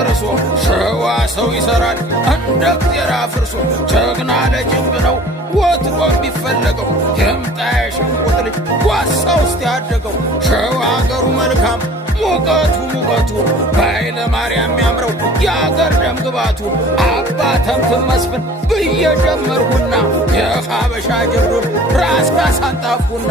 እርሶ ሸዋ ሰው ይሰራል እንደ እግዚአብሔር አፍርሶ ጀግና ለጅብ ነው ወትሮ ቢፈለገው የምጣ የሸንቆጥ ልጅ ዋሳ ውስጥ ያደገው ሸዋ አገሩ መልካም ሙቀቱ በኃይለ ማርያም ያምረው የአገር ደም ግባቱ አባተም መስፍን ብዬ ጀመርሁና የሀበሻ ጀብዱን ራስ ካሳንጣፉና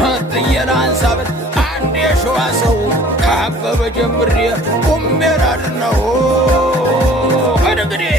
ነጥዬ ላንሳበት አንድ የሸዋ ሰው ካበበ ጀምሬ ቁሜ ላድነው እንግዲህ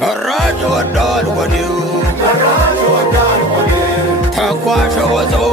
መራጭ ወዳል ወዲው ተኳሸ ወዘው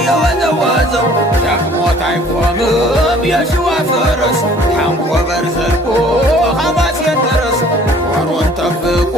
የወዘወዘው ዳግሞት አይቆምም የሸዋ ፈረስ ታንኮበር ዘልቆ ሐማሴን ድረስ ወሮን ጠብቆ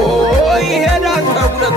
ይሄዳል ተጉለት